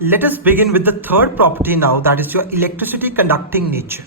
Let us begin with the third property now, that is your electricity conducting nature.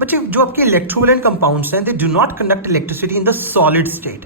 बच्चे जो आपके electrovalent compounds हैं, they do not conduct electricity in the solid state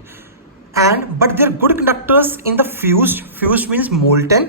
and but they are good conductors in the fused, fused means molten,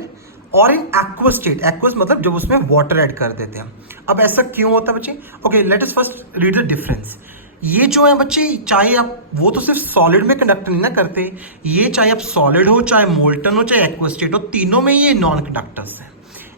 और in aqueous state, aqueous मतलब जब उसमें water add कर देते हैं. अब ऐसा क्यों होता है बच्चे? Okay, let us first read the difference. ये जो है बच्चे, चाहे आप वो तो सिर्फ सॉलिड में कंडक्ट नहीं ना करते, ये चाहे आप सॉलिड हो, चाहे मोल्टन हो, चाहे एक्वस स्टेट हो, तीनों में ये नॉन कंडक्टर्स हैं.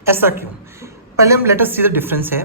ऐसा क्यों? पहले हम late us see the difference है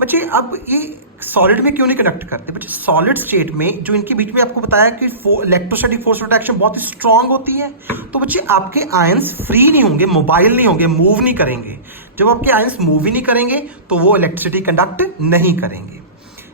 बच्चे. अब ये सॉलिड में क्यों नहीं कंडक्ट करते बच्चे? सॉलिड स्टेट में जो इनके बीच में आपको बताया कि इलेक्ट्रोस्टैटिक फोर्स ऑफ अट्रैक्शन बहुत ही स्ट्रांग होती है, तो बच्चे आपके आयंस फ्री नहीं होंगे, मोबाइल नहीं होंगे, मूव नहीं करेंगे. जब आपके आयंस मूव ही नहीं करेंगे तो वो इलेक्ट्रिसिटी कंडक्ट नहीं करेंगे.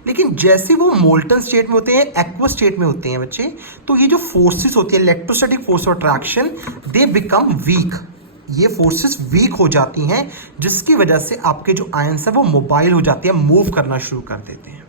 लेकिन जैसे वो मोल्टन स्टेट में होते हैं, एक्वस स्टेट में होते हैं बच्चे, तो ये जो फोर्सेस होती है electrostatic force of attraction, they become weak. ये फोर्सेस वीक हो जाती हैं, जिसकी वजह से आपके जो आयंस है वो मोबाइल हो जाती है, मूव करना शुरू कर देते हैं.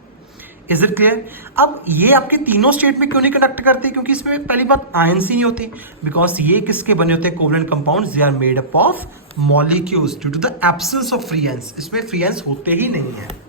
Is it clear? अब ये आपके तीनों स्टेट में क्यों नहीं कंडक्ट करते? क्योंकि इसमें पहली बात आयंस ही नहीं होते, बिकॉज ये किसके बने होते हैं? Covalent compounds. They are made up of molecules due to the absence of free ions. इसमें फ्री आयंस होते ही नहीं है.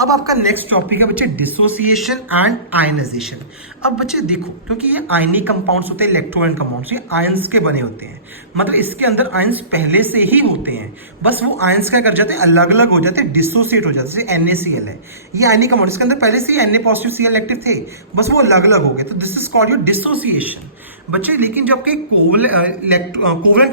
अब आपका नेक्स्ट टॉपिक है बच्चे डिसोसिएशन एंड आयनाइजेशन. अब बच्चे देखो, क्योंकि ये आयनिक कंपाउंड्स होते हैं, इलेक्ट्रोवैलेंट कंपाउंड्स, ये आयंस के बने होते हैं, मतलब इसके अंदर आयंस पहले से ही होते हैं, बस वो आयंस क्या कर जाते हैं? अलग अलग हो जाते हैं, डिसोसिएट हो जाते हैं. जैसे NaCl है, ये आयनिक कंपाउंड, इसके अंदर पहले से ही Na पॉजिटिव Cl नेगेटिव थे, बस वो अलग अलग हो गए, तो this is called your dissociation बच्चे. लेकिन जो आपके कोवलेंट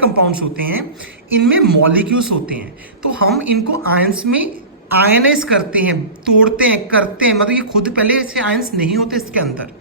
कंपाउंड्स होते हैं, इनमें मॉलिक्यूल्स होते हैं, तो हम इनको आयंस में आयनाइज करते हैं, तोड़ते हैं, करते हैं, मतलब ये खुद पहले से आयंस नहीं होते इसके अंदर.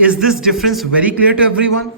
Is this difference very clear to everyone?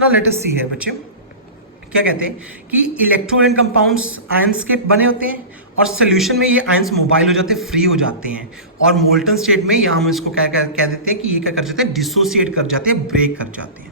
Now let us see है बच्चे, क्या कहते हैं कि इलेक्ट्रोवैलेंट कंपाउंड्स आयंस के बने होते हैं, और सोल्यूशन में ये आयंस मोबाइल हो जाते हैं, फ्री हो जाते हैं, और मोल्टन स्टेट में या हम इसको क्या कह देते हैं कि ये क्या कर जाते हैं? डिसोसिएट कर जाते हैं, ब्रेक कर जाते हैं.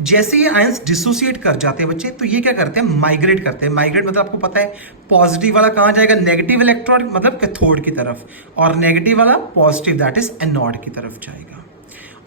जैसे ये आयंस डिसोसिएट कर जाते हैं बच्चे, तो ये क्या करते हैं? माइग्रेट करते हैं. माइग्रेट मतलब आपको पता है, पॉजिटिव वाला कहाँ जाएगा? नेगेटिव इलेक्ट्रॉन मतलब कैथोड की तरफ, और नेगेटिव वाला पॉजिटिव, दैट इज एनोड की तरफ जाएगा.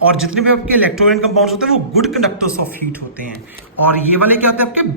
और जितने भी आपके इलेक्ट्रोवैलेंट कंपाउंड्स होते हैं वो गुड कंडक्टर्स ऑफ हीट होते हैं, और ये वाले क्या होते हैं? आपके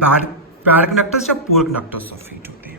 बैड कंडक्टर्स या पुअर कंडक्टर्स ऑफ हीट होते हैं.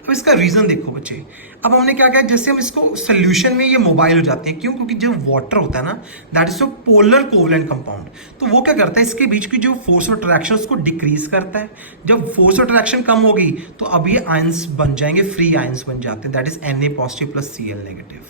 अब इसका रीजन देखो बच्चे. अब हमने क्या किया, जैसे हम इसको सोल्यूशन में ये मोबाइल हो जाते हैं, क्यों? क्योंकि जो वाटर होता है ना, that is polar covalent compound, तो वो क्या करता है? इसके बीच की जो फोर्स ऑफ अट्रैक्शन उसको डिक्रीज करता है. जब फोर्स ऑफ अट्रैक्शन कम होगी तो अब ये आयंस बन जाएंगे, फ्री आयंस बन जाते हैं, that is Na positive plus Cl negative.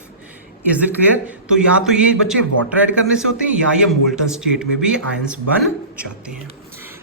Is it clear? तो या तो ये बच्चे वाटर ऐड करने से होते हैं, या ये मोल्टन स्टेट में भी आयंस बन जाते हैं.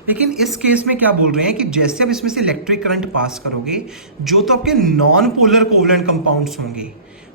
लेकिन इस केस में क्या बोल रहे हैं कि जैसे आप इसमें से इलेक्ट्रिक करंट पास करोगे, जो तो आपके नॉन पोलर कोवलेंट कंपाउंड्स होंगे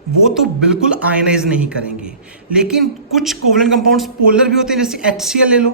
वो तो बिल्कुल आयनाइज नहीं करेंगे, लेकिन कुछ कोवलेंट कंपाउंड्स पोलर भी होते हैं, जैसे HCl ले लो,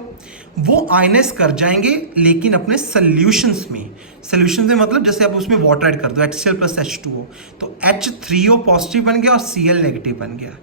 वो आयनाइज कर जाएंगे, लेकिन अपने सोल्यूशंस में. सोल्यूशन में मतलब जैसे आप उसमें वाटर ऐड कर दो, HCl प्लस H2O, तो H3O पॉजिटिव बन गया और Cl नेगेटिव बन गया.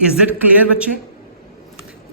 इज इट क्लियर बच्चे?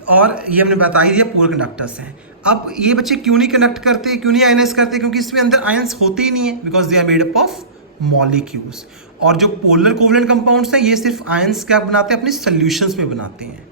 और ये हमने बता ही दिया पूरे कंडक्टर्स हैं. अब ये बच्चे क्यों नहीं कनेक्ट करते, क्यों नहीं आयनाइज करते? क्योंकि इसमें अंदर आयंस होते ही नहीं है, because they are made up of molecules. और जो पोलर कोवलेंट कंपाउंड्स हैं, ये सिर्फ आयंस क्या बनाते हैं? अपने सोल्यूशंस में बनाते हैं.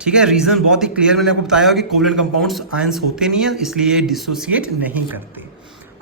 ठीक है, रीजन बहुत ही क्लियर मैंने आपको बताया कि कोवलेंट कंपाउंड्स आयंस होते नहीं है, इसलिए ये डिसोसिएट नहीं करते.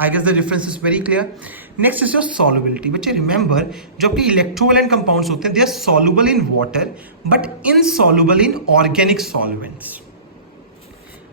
I guess the difference is very clear. Next is your solubility. बच्चे रिमेंबर, जो आपके इलेक्ट्रोवैलेंट कंपाउंड्स होते हैं, they are soluble in water but insoluble in organic solvents.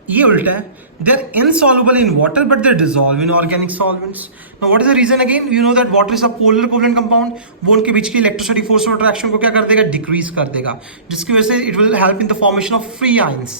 ये उल्टा है, they are insoluble in water but they dissolve in organic solvents. Now what is the reason again? You know that water is a polar covalent compound. वो उनके बीच की electrostatic force of attraction को क्या कर देगा? डिक्रीज कर देगा, जिसकी वजह से it will help in the formation of free ions,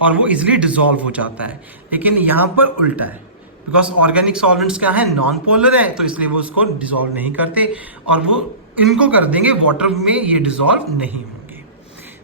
और वो इजिली डिसॉल्व हो जाता है. लेकिन यहाँ पर उल्टा है, बिकॉज ऑर्गेनिक सॉल्वेंट्स क्या है? नॉन पोलर है, तो इसलिए वो उसको डिसॉल्व नहीं करते, और वो इनको कर देंगे, वाटर में ये डिसॉल्व नहीं होंगे.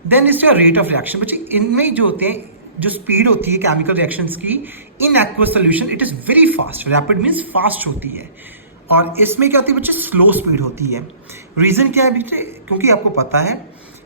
Then is your rate of reaction. बच्चे इनमें जो होते हैं, जो स्पीड होती है केमिकल रिएक्शंस की in aqueous solution, it is very fast. Rapid means fast होती है, और इसमें क्या होती है बच्चे? स्लो स्पीड होती है. रीजन क्या है बच्चे? क्योंकि आपको पता है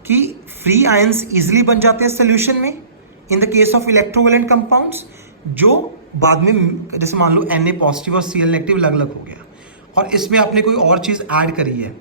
कि फ्री आयंस इजिली बन जाते हैं सोल्यूशन में in the case of electrovalent compounds, जो बाद में जैसे मान लो Na पॉजिटिव और Cl नेगेटिव अलग अलग हो गया, और इसमें आपने कोई और चीज़ ऐड करी है,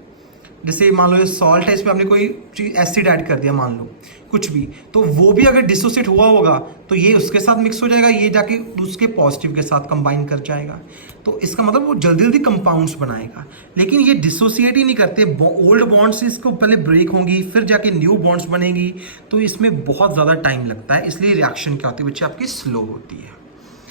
जैसे मान लो ये सॉल्ट है, इसमें आपने कोई चीज एसिड ऐड कर दिया मान लो कुछ भी, तो वो भी अगर डिसोसिएट हुआ होगा तो ये उसके साथ मिक्स हो जाएगा, ये जाके उसके पॉजिटिव के साथ कंबाइन कर जाएगा। तो इसका मतलब वो जल्दी जल्दी कंपाउंड्स बनाएगा, लेकिन ये डिसोसिएट ही नहीं करते। ओल्ड बॉन्ड्स इसको पहले ब्रेक होंगी, फिर जाके न्यू बॉन्ड्स बनेगी, तो इसमें बहुत ज़्यादा टाइम लगता है, इसलिए रिएक्शन क्या होती है बच्चे आपकी स्लो होती है।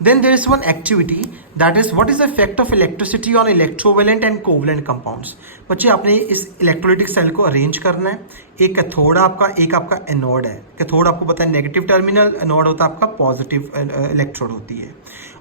Then there is one activity, that is what is the effect of electricity on electrovalent and covalent compounds। बच्चे आपने इस इलेक्ट्रोलाइटिक सेल को अरेंज करना है, एक कैथोड आपका, एक आपका एनोड है। कैथोड आपको पता है नेगेटिव टर्मिनल, एनोड होता है आपका पॉजिटिव इलेक्ट्रोड होती है।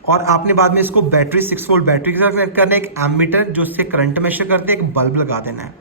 और आपने बाद में इसको बैटरी 6 वोल्ट बैटरी के साथ कनेक्ट करना है, एक एमीटर जो इससे करंट मेजर करते हैं, एक बल्ब लगा देना है।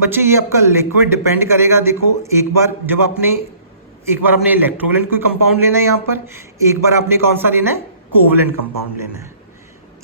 बच्चे ये आपका लिक्विड डिपेंड करेगा, देखो एक बार आपने इलेक्ट्रोवैलेंट कोई कंपाउंड लेना है यहाँ पर, एक बार आपने कौन सा लेना है, कोवलेंट कंपाउंड लेना है।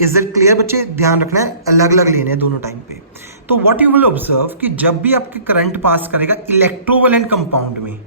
इज इट क्लियर बच्चे? ध्यान रखना है, अलग अलग लेने हैं दोनों टाइम पे। तो व्हाट यू विल ऑब्जर्व कि जब भी आपके करंट पास करेगा इलेक्ट्रोवैलेंट कंपाउंड में,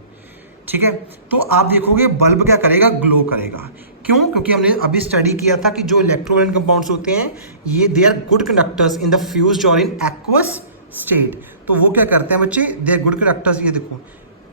ठीक है, तो आप देखोगे बल्ब क्या करेगा, ग्लो करेगा। क्यों? क्योंकि हमने अभी स्टडी किया था कि जो इलेक्ट्रोवैलेंट कंपाउंड्स होते हैं ये they are good conductors in the fused और इन एक्वस स्टेट। तो वो क्या करते हैं बच्चे, दे आर गुड कंडक्टर्स। ये देखो,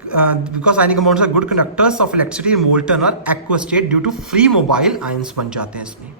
because ionic compounds are good conductors of electricity in molten और aqueous state due to free mobile ions बन जाते हैं इसमें।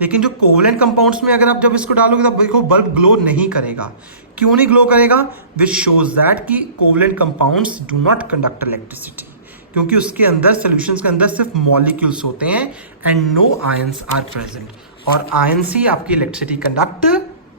लेकिन जो कोवलेंट कंपाउंड्स में अगर आप जब इसको डालोगे तो देखो बल्ब ग्लो नहीं करेगा। क्यों नहीं ग्लो करेगा? विच शोज दैट कि covalent compounds do not conduct electricity, क्योंकि उसके अंदर सॉल्यूशंस के अंदर सिर्फ मॉलिक्यूल्स होते हैं and no ions are present, और आयंस ही आपकी इलेक्ट्रिसिटी कंडक्ट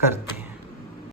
करते हैं।